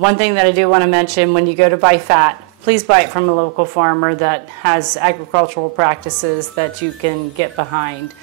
One thing that I do want to mention, when you go to buy fat, please buy it from a local farmer that has agricultural practices that you can get behind.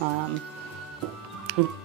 I'm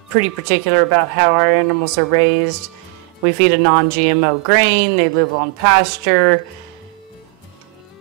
pretty particular about how our animals are raised. We feed a non-GMO grain, they live on pasture.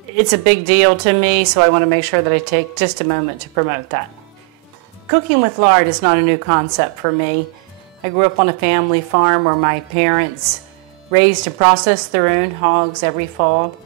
It's a big deal to me, so I want to make sure that I take just a moment to promote that. Cooking with lard is not a new concept for me. I grew up on a family farm where my parents raised and processed their own hogs every fall.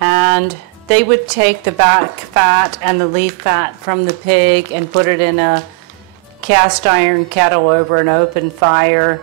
And they would take the back fat and the leaf fat from the pig and put it in a cast iron kettle over an open fire,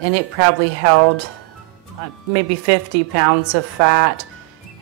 and it probably held maybe 50 pounds of fat,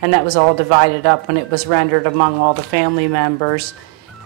and that was all divided up when it was rendered among all the family members.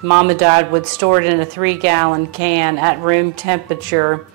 Mom and Dad would store it in a 3-gallon can at room temperature,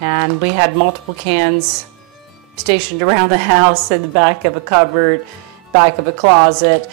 and we had multiple cans stationed around the house in the back of a cupboard, back of a closet,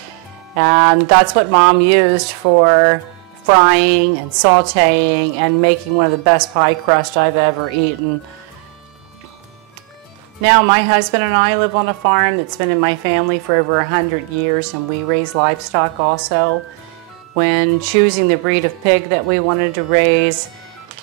and that's what Mom used for frying and sauteing and making one of the best pie crust I've ever eaten. Now my husband and I live on a farm that's been in my family for over 100 years, and we raise livestock also. When choosing the breed of pig that we wanted to raise,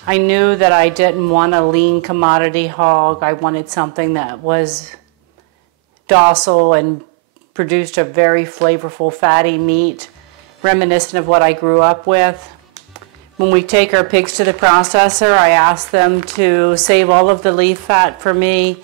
I knew that I didn't want a lean commodity hog. I wanted something that was docile and produced a very flavorful, fatty meat, reminiscent of what I grew up with. When we take our pigs to the processor, I ask them to save all of the leaf fat for me,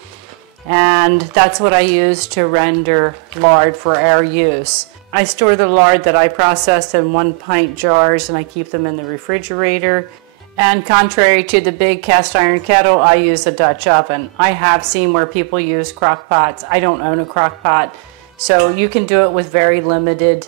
and that's what I use to render lard for our use. I store the lard that I process in 1-pint jars, and I keep them in the refrigerator. And contrary to the big cast iron kettle, I use a Dutch oven. I have seen where people use crock pots. I don't own a crock pot, so you can do it with very limited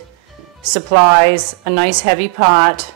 supplies. A nice heavy pot.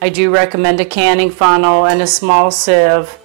I do recommend a canning funnel and a small sieve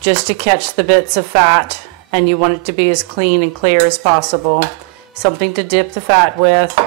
just to catch the bits of fat, and you want it to be as clean and clear as possible. Something to dip the fat with,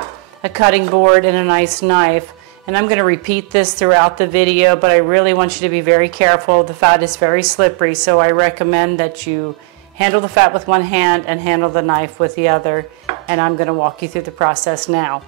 a cutting board, and a nice knife. And I'm going to repeat this throughout the video, but I really want you to be very careful. The fat is very slippery, so I recommend that you handle the fat with one hand and handle the knife with the other. And I'm going to walk you through the process now.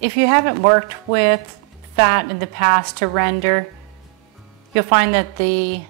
If you haven't worked with fat in the past to render, you'll find that the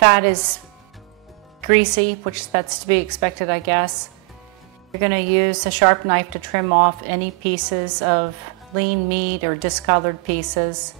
fat is greasy, which that's to be expected, I guess. You're going to use a sharp knife to trim off any pieces of lean meat or discolored pieces.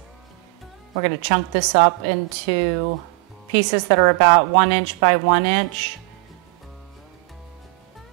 We're going to chunk this up into pieces that are about 1 inch by 1 inch.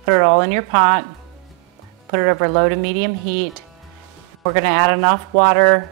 Put it all in your pot. Put it over low to medium heat. We're going to add enough water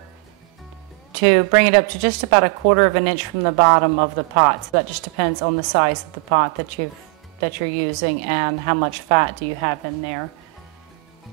to bring it up to just about 1/4 of an inch from the bottom of the pot. So that just depends on the size of the pot that you're using and how much fat do you have in there.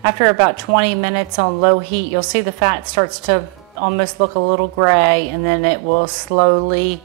After about 20 minutes on low heat, you'll see the fat starts to almost look a little gray, and then it will slowly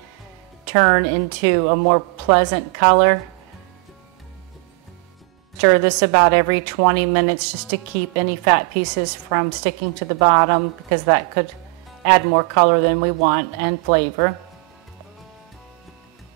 turn into a more pleasant color. Stir this about every 20 minutes just to keep any fat pieces from sticking to the bottom, because that could add more color than we want and flavor.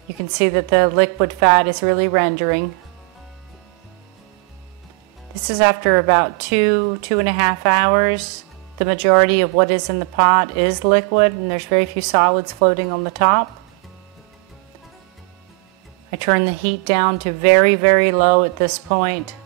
You can see that the liquid fat is really rendering. This is after about 2.5 hours. The majority of what is in the pot is liquid, and there's very few solids floating on the top. I turn the heat down to very, very low at this point.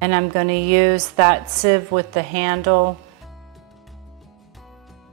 And I'm going to use that sieve with the handle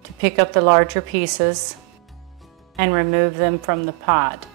to pick up the larger pieces and remove them from the pot.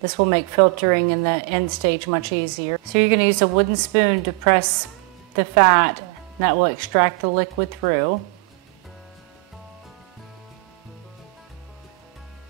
This will make filtering in the end stage much easier. So you're going to use a wooden spoon to press the fat, and that will extract the liquid through.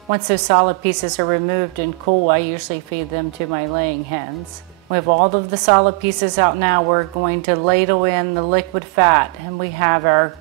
Once those solid pieces are removed and cool, I usually feed them to my laying hens. We have all of the solid pieces out now. We're going to ladle in the liquid fat, and we have our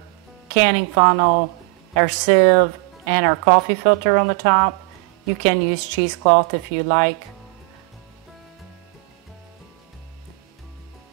canning funnel, our sieve, and our coffee filter on the top. You can use cheesecloth if you like.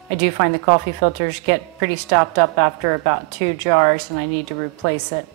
I do find the coffee filters get pretty stopped up after about 2 jars, and I need to replace it.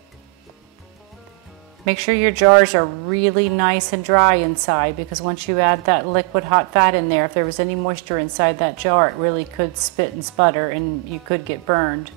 Make sure your jars are really nice and dry inside, because once you add that liquid hot fat in there, if there was any moisture inside that jar, it really could spit and sputter and you could get burned.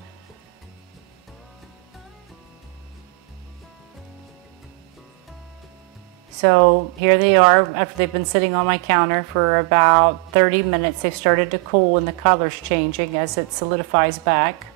So here they are after they've been sitting on my counter for about 30 minutes. They've started to cool and the color's changing as it solidifies back.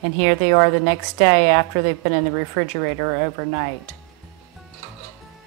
And here they are the next day after they've been in the refrigerator overnight.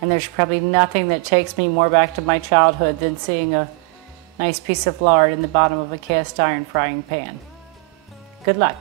And there's probably nothing that takes me more back to my childhood than seeing a nice piece of lard in the bottom of a cast iron frying pan. Good luck.